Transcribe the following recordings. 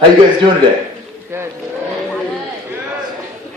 How you guys doing today? Good.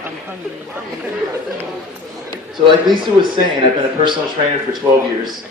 I'm hungry. So like Lisa was saying, I've been a personal trainer for 12 years,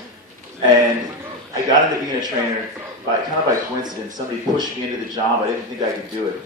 and I got into being a trainer kind of by coincidence. Somebody pushed me into the job. I didn't think I could do it.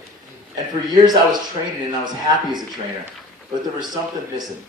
And for years I was training and I was happy as a trainer, but there was something missing.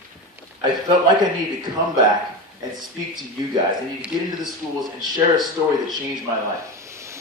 I felt like I needed to come back and speak to you guys. I need to get into the schools and share a story that changed my life.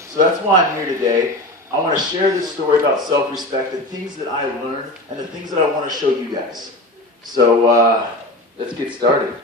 So that's why I'm here today. I want to share this story about self-respect, the things that I learned, and the things that I want to show you guys. So let's get started.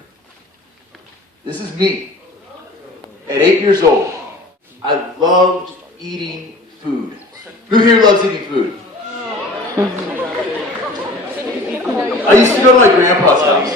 This is me. At 8 years old, I loved eating food. Who here loves eating food? I used to go to my grandpa's house,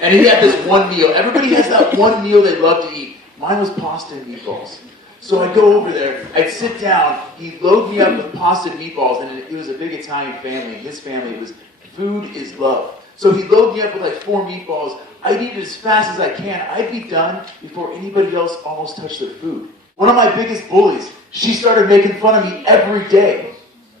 and he had this one meal. Everybody has that one meal they love to eat. Mine was pasta and meatballs. So I'd go over there, I'd sit down, he'd load me up with pasta and meatballs, and it was a big Italian family. In his family, it was food is love. So he'd load me up with like 4 meatballs. I'd eat it as fast as I can. I'd be done before anybody else almost touched their food. One of my biggest bullies, she started making fun of me every day.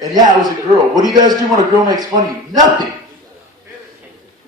And yeah, I was a girl. What do you guys do when a girl makes fun of you? Nothing.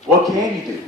What can you do?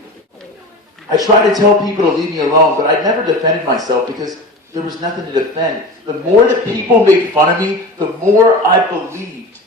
I tried to tell people to leave me alone, but I never defended myself because there was nothing to defend. The more that people made fun of me, the more I believed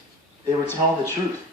they were telling the truth.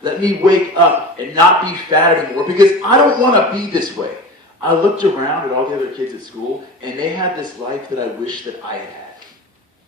Let me wake up and not be fat anymore because I don't want to be this way. I looked around at all the other kids at school and they had this life that I wish that I had.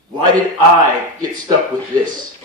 Why did I get stuck with this?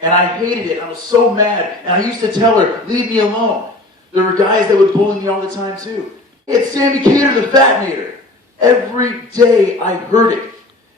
And I hated it. I was so mad. And I used to tell her, leave me alone. There were guys that would bully me all the time too. It's Sami, Kader the Fatnator. Every day I heard it.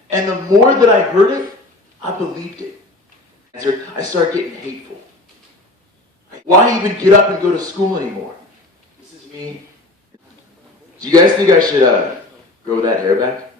And the more that I heard it, I believed it. I started getting hateful. Why even get up and go to school anymore? This is me. Do you guys think I should grow that hair back?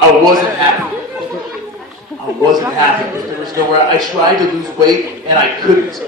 I wasn't happy. I wasn't happy because there was nowhere. I tried to lose weight and I couldn't.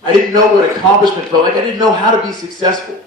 I didn't know what accomplishment felt like. I didn't know how to be successful.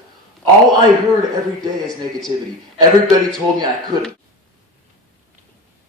All I heard every day is negativity. Everybody told me I couldn't.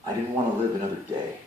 I didn't want to live another day.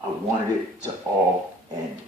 I wanted it to all end.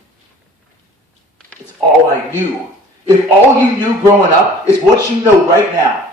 It's all I knew. If all you knew growing up is what you know right now,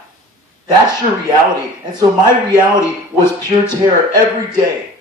that's your reality. And so my reality was pure terror every day.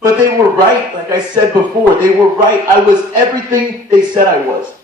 But they were right, like I said before. They were right. I was everything they said I was.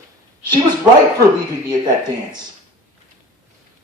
She was right for leaving me at that dance.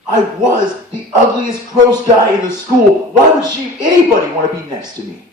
I was the ugliest, gross guy in the school. Why would anybody want to be next to me?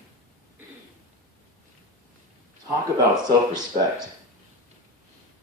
Talk about self-respect.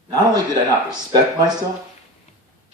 Not only did I not respect myself,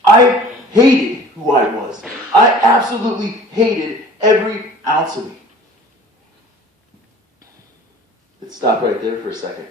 I hated who I was. I absolutely hated every ounce of me. Let's stop right there for a second.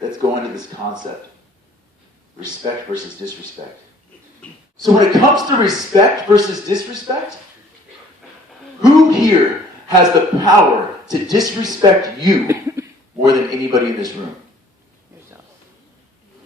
Let's go into this concept. Respect versus disrespect. So when it comes to respect versus disrespect, who here has the power to disrespect you more than anybody in this room?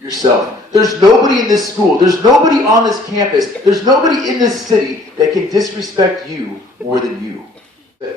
Yourself. There's nobody in this school, there's nobody on this campus, there's nobody in this city that can disrespect you more than you.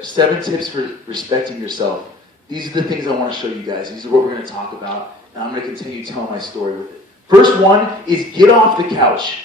7 tips for respecting yourself. These are the things I want to show you guys. These are what we're going to talk about, and I'm going to continue telling my story with it. First one is get off the couch.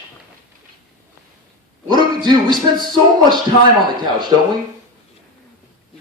What do? We spend so much time on the couch, don't we?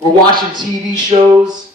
We're watching TV shows,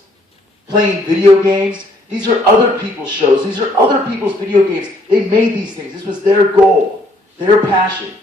playing video games. These are other people's shows. These are other people's video games. They made these things. This was their goal, their passion.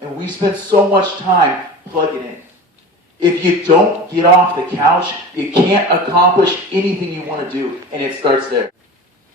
And we spend so much time plugging in. If you don't get off the couch, you can't accomplish anything you want to do. And it starts there.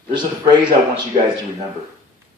There's a phrase I want you guys to remember.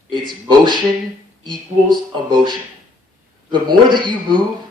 It's motion equals emotion. The more that you move,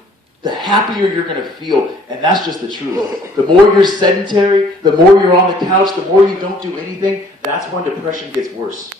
the happier you're going to feel. And that's just the truth. The more you're sedentary, the more you're on the couch, the more you don't do anything, that's when depression gets worse.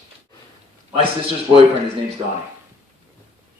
My sister's boyfriend, his name's Donnie.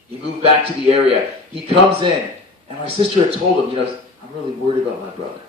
He moved back to the area. He comes in, and my sister had told him, I'm really worried about my brother.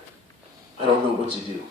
I don't know what to do.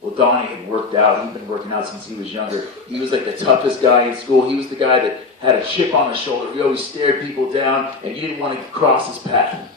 Well, Donnie had worked out. He'd been working out since he was younger. He was like the toughest guy in school. He was the guy that had a chip on his shoulder. He always stared people down, and you didn't want to cross his path.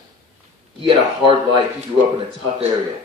He had a hard life. He grew up in a tough area.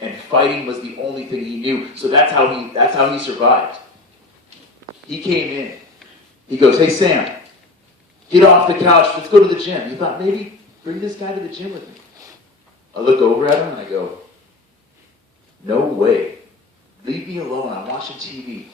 And fighting was the only thing he knew. So that's how he survived. He came in. He goes, "Hey, Sam, get off the couch. Let's go to the gym." He thought, maybe bring this guy to the gym with me. I look over at him and I go, "No way. Leave me alone. I'm watching TV."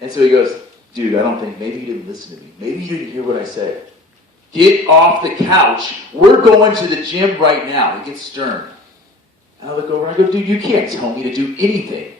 And so he goes, "Dude, I don't think, maybe you didn't listen to me. Maybe you didn't hear what I said. Get off the couch. We're going to the gym right now." He gets stern. And I look over and I go, "Dude, you can't tell me to do anything."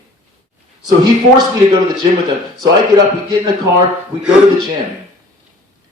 So he forced me to go to the gym with him. So I get up, we get in the car, we go to the gym.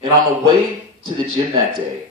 And on the way to the gym that day,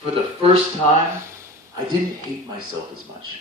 for the first time, I didn't hate myself as much.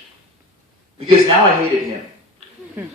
Because now I hated him.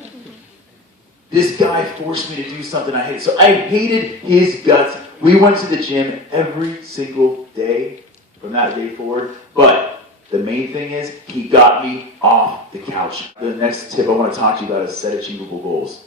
This guy forced me to do something I hated. So I hated his guts. We went to the gym every single day from that day forward. But the main thing is, he got me off the couch. The next tip I want to talk to you about is set achievable goals.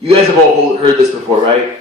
You guys have all heard this before, right?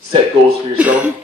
Set goals for yourself.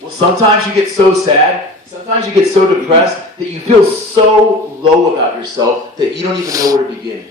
Well, sometimes you get so sad, sometimes you get so depressed that you feel so low about yourself that you don't even know where to begin.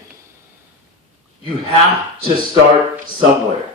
You have to start somewhere.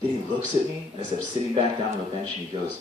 Then he looks at me as I'm sitting back down on the bench and he goes,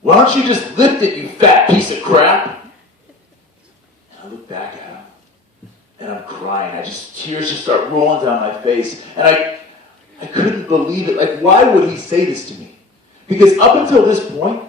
"Why don't you just lift it, you fat piece of crap?" And I look back at him and I'm crying. Tears just start rolling down my face. And I couldn't believe it. Like, why would he say this to me? Because up until this point,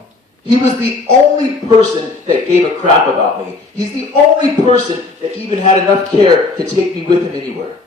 he was the only person that gave a crap about me. He's the only person that even had enough care to take me with him anywhere.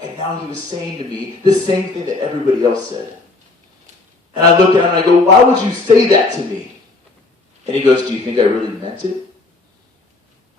And now he was saying to me the same thing that everybody else said. And I look at him and I go, "Why would you say that to me?" And he goes, "Do you think I really meant it?"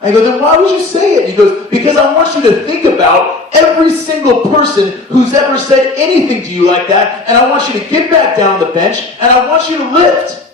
I go, "Then why would you say it?" He goes, "Because I want you to think about every single person who's ever said anything to you like that, and I want you to get back down on the bench, and I want you to lift."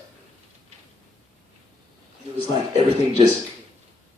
It was like everything just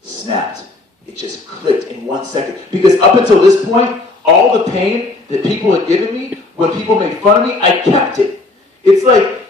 snapped. It just clicked in 1 second. Because up until this point, all the pain that people had given me, when people made fun of me, I kept it. It's like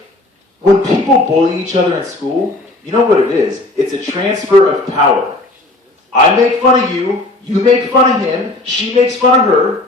when people bully each other in school, you know what it is? It's a transfer of power. I make fun of you, you make fun of him, she makes fun of her,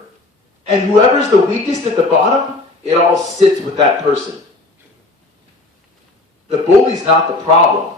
and whoever's the weakest at the bottom, it all sits with that person. The bully's not the problem.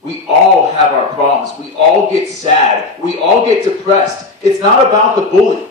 We all have our problems. We all get sad. We all get depressed. It's not about the bully.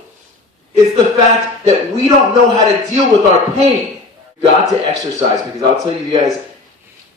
It's the fact that we don't know how to deal with our pain. You've got to exercise, because I'll tell you guys,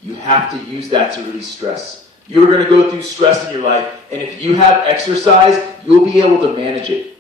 you have to use that to release stress. You're going to go through stress in your life, and if you have exercise, you'll be able to manage it.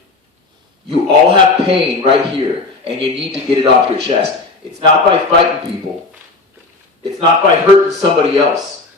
You all have pain right here, and you need to get it off your chest. It's not by fighting people. It's not by hurting somebody else.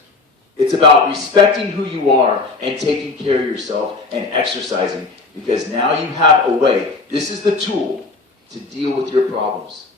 It's about respecting who you are and taking care of yourself and exercising, because now you have a way. This is the tool to deal with your problems.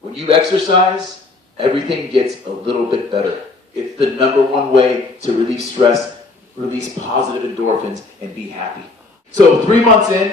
When you exercise, everything gets a little bit better. It's the #1 way to release stress, release positive endorphins, and be happy. So 3 months in,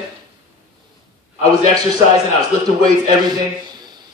I was exercising, I was lifting weights, everything.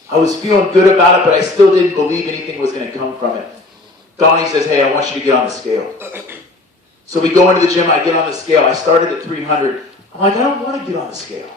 I was feeling good about it, but I still didn't believe anything was going to come from it. Donnie says, "Hey, I want you to get on the scale." So we go into the gym, I get on the scale. I started at 300. I'm like, "I don't want to get on the scale."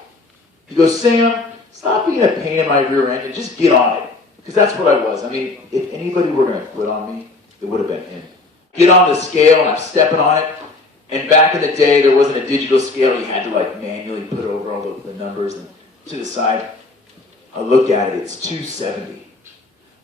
He goes, "Sam, stop being a pain in my rear end and just get on it." Because that's what I was. I mean, if anybody were going to quit on me, it would have been him. Get on the scale, and I'm stepping on it. And back in the day, there wasn't a digital scale. You had to manually put over all the numbers and to the side. I look at it, it's 270.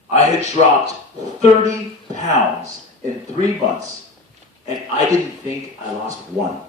I had dropped 30 pounds in 3 months, and I didn't think I lost 1.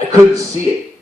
I couldn't see it,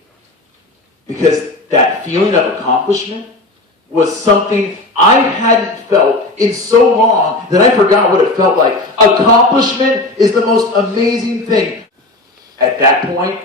because that feeling of accomplishment was something I hadn't felt in so long that I forgot what it felt like. Accomplishment is the most amazing thing. At that point,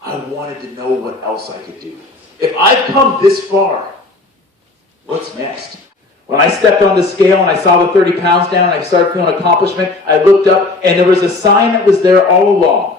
I wanted to know what else I could do. If I've come this far, what's next? When I stepped on the scale and I saw the 30 pounds down and I started feeling accomplishment, I looked up and there was a sign that was there all along.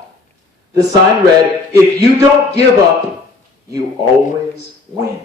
The sign read, "If you don't give up, you always win."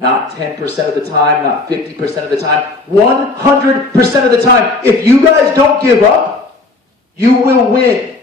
Not 10% of the time, not 50% of the time, 100% of the time. If you guys don't give up, you will win.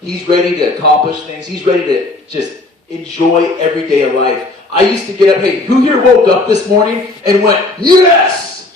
He's ready to accomplish things. He's ready to just enjoy every day of life. I used to get up, hey, who here woke up this morning and went, yes!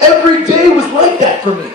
Every day was like that for me.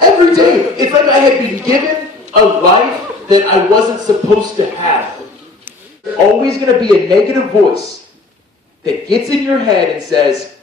Every day. It's like I had been given a life that I wasn't supposed to have. There's always going to be a negative voice that gets in your head and says,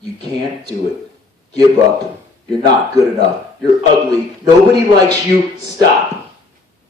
you can't do it. Give up. You're not good enough. You're ugly. Nobody likes you. Stop.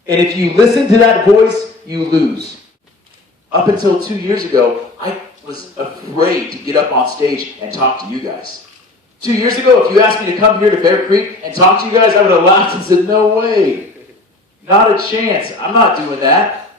And if you listen to that voice, you lose. Up until 2 years ago, I was afraid to get up on stage and talk to you guys. 2 years ago, if you asked me to come here to Bear Creek and talk to you guys, I would have laughed and said, no way. Not a chance. I'm not doing that.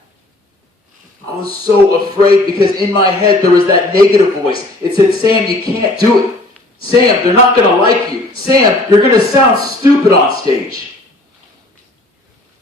I was so afraid because in my head there was that negative voice. It said, Sam, you can't do it. Sam, they're not going to like you. Sam, you're going to sound stupid on stage.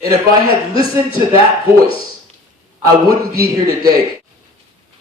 And if I had listened to that voice, I wouldn't be here today.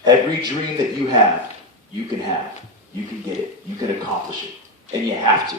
Every dream that you have. You can get it. You can accomplish it. And you have to.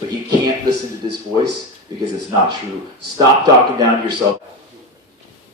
But you can't listen to this voice because it's not true. Stop talking down to yourself.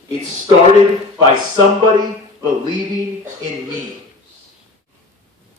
It started by somebody believing in me.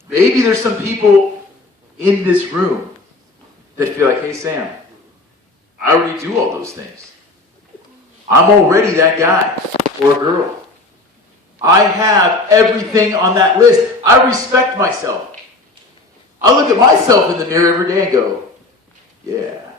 Maybe there's some people in this room that feel like, hey, Sam, I already do all those things. I'm already that guy or girl. I have everything on that list. I respect myself. I look at myself in the mirror every day and go, yeah.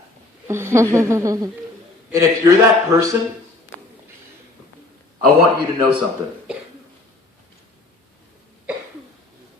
And if you're that person, I want you to know something.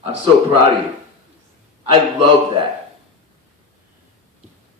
I'm so proud of you. I love that.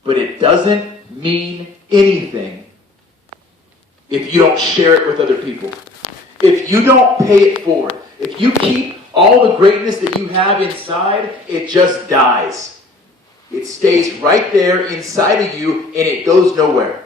But it doesn't mean anything if you don't share it with other people. If you don't pay it forward. If you keep all the greatness that you have inside, it just dies. It stays right there inside of you and it goes nowhere.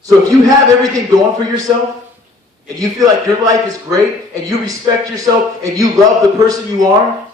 So if you have everything going for yourself and you feel like your life is great and you respect yourself and you love the person you are,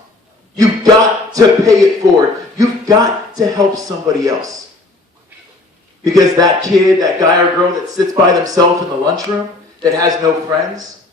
you've got to pay it forward. You've got to help somebody else. Because that kid, that guy or girl that sits by themselves in the lunchroom that has no friends,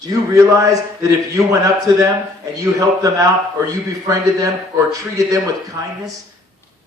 do you realize that if you went up to them and you helped them out or you befriended them or treated them with kindness,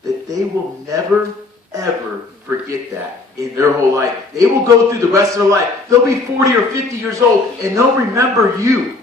that they will never, ever forget that in their whole life. They will go through the rest of their life. They'll be 40 or 50 years old and they'll remember you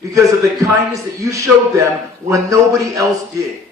because of the kindness that you showed them when nobody else did.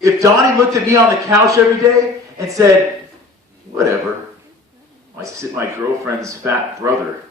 If Donnie looked at me on the couch every day and said, whatever, I sit my girlfriend's fat brother.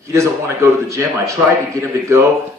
He doesn't want to go to the gym. I tried to get him to go.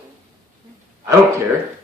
I don't care.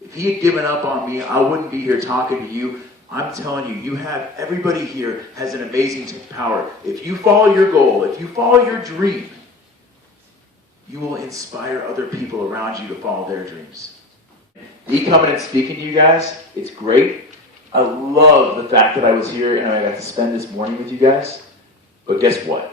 If he had given up on me, I wouldn't be here talking to you. I'm telling you, everybody here has an amazing power. If you follow your goal, if you follow your dream, you will inspire other people around you to follow their dreams. Me coming and speaking to you guys, it's great. I love the fact that I was here and I got to spend this morning with you guys. But guess what?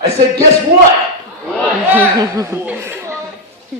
I said, guess what?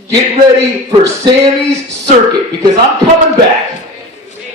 Get ready for Sammy's circuit because I'm coming back.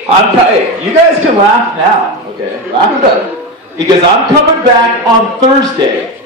Hey, you guys can laugh now, okay? Laugh it up. Because I'm coming back on Thursday.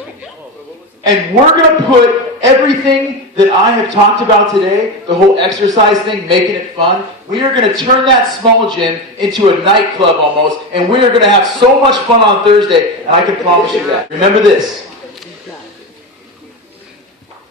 And we're going to put everything that I have talked about today, the whole exercise thing, making it fun, we are going to turn that small gym into a nightclub almost, and we are going to have so much fun on Thursday, and I can promise you that. Remember this.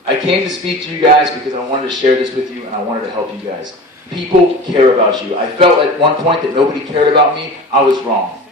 I came to speak to you guys because I wanted to share this with you, and I wanted to help you guys. People care about you. I felt at one point that nobody cared about me. I was wrong.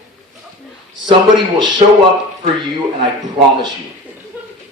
Somebody will show up for you, and I promise you.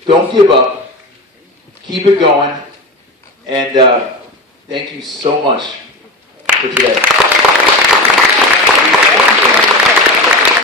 Don't give up. Keep it going. And thank you so much for today.